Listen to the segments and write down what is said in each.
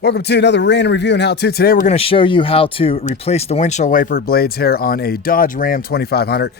Welcome to another random review and how-to. Today we're going to show you how to replace the windshield wiper blades here on a Dodge Ram 2500.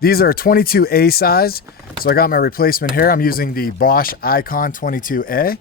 These are 22A size, so I got my replacement here. I'm using the Bosch Icon 22A.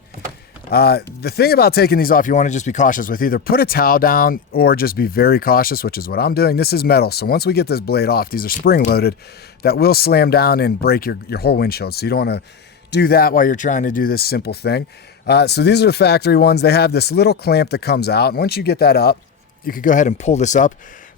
The thing about taking these off, you want to just be cautious with. Either put a towel down or just be very cautious, which is what I'm doing. This is metal, so once we get this blade off, these are spring-loaded, that will slam down and break your whole windshield. So you don't want to do that while you're trying to do this simple thing. So these are the factory ones. They have this little clamp that comes out, and once you get that up, you could go ahead and pull this up.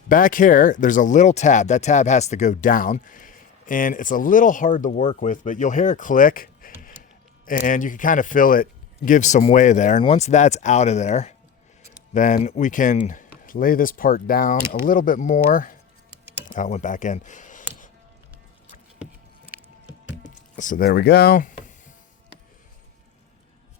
Back here, there's a little tab. That tab has to go down, and it's a little hard to work with, but you'll hear a click, and you can kind of feel it give some way there. And once that's out of there, then we can lay this part down a little bit more. Oh, it went back in. So there we go.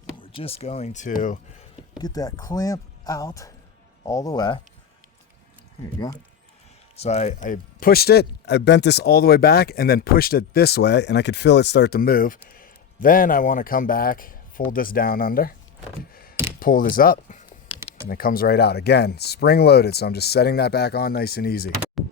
We're just going to get that clamp out all the way. There you go. So I pushed it, I bent this all the way back and then pushed it this way, and I could feel it start to move. Then I want to come back, fold this down under, pull this up, and it comes right out. Again, spring loaded, so I'm just setting that back on nice and easy. All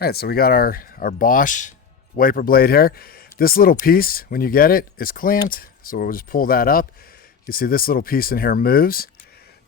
right, so we got our Bosch wiper blade here. This little piece, when you get it, is clamped, so we'll just pull that up. You can see this little piece in here moves.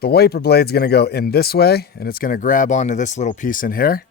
The wiper blade's gonna go in this way, and it's gonna grab onto this little piece in here.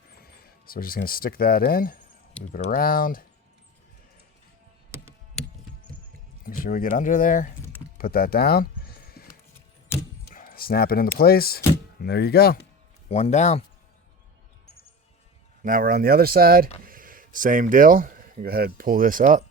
So we're just gonna stick that in, loop it around. Make sure we get under there, put that down, snap it into place, and there you go, one down. Now we're on the other side, same deal. Go ahead and pull this up.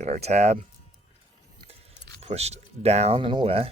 Get our tab pushed down and away.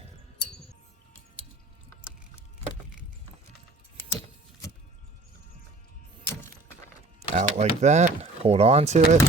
Out like that. Hold on to it.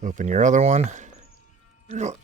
Open your other one. Go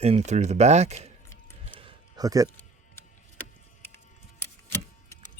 in through the back. Hook it.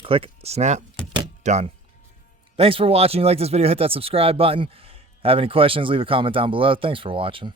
Click, snap, done. Thanks for watching. If you like this video, hit that subscribe button. Have any questions, leave a comment down below. Thanks for watching.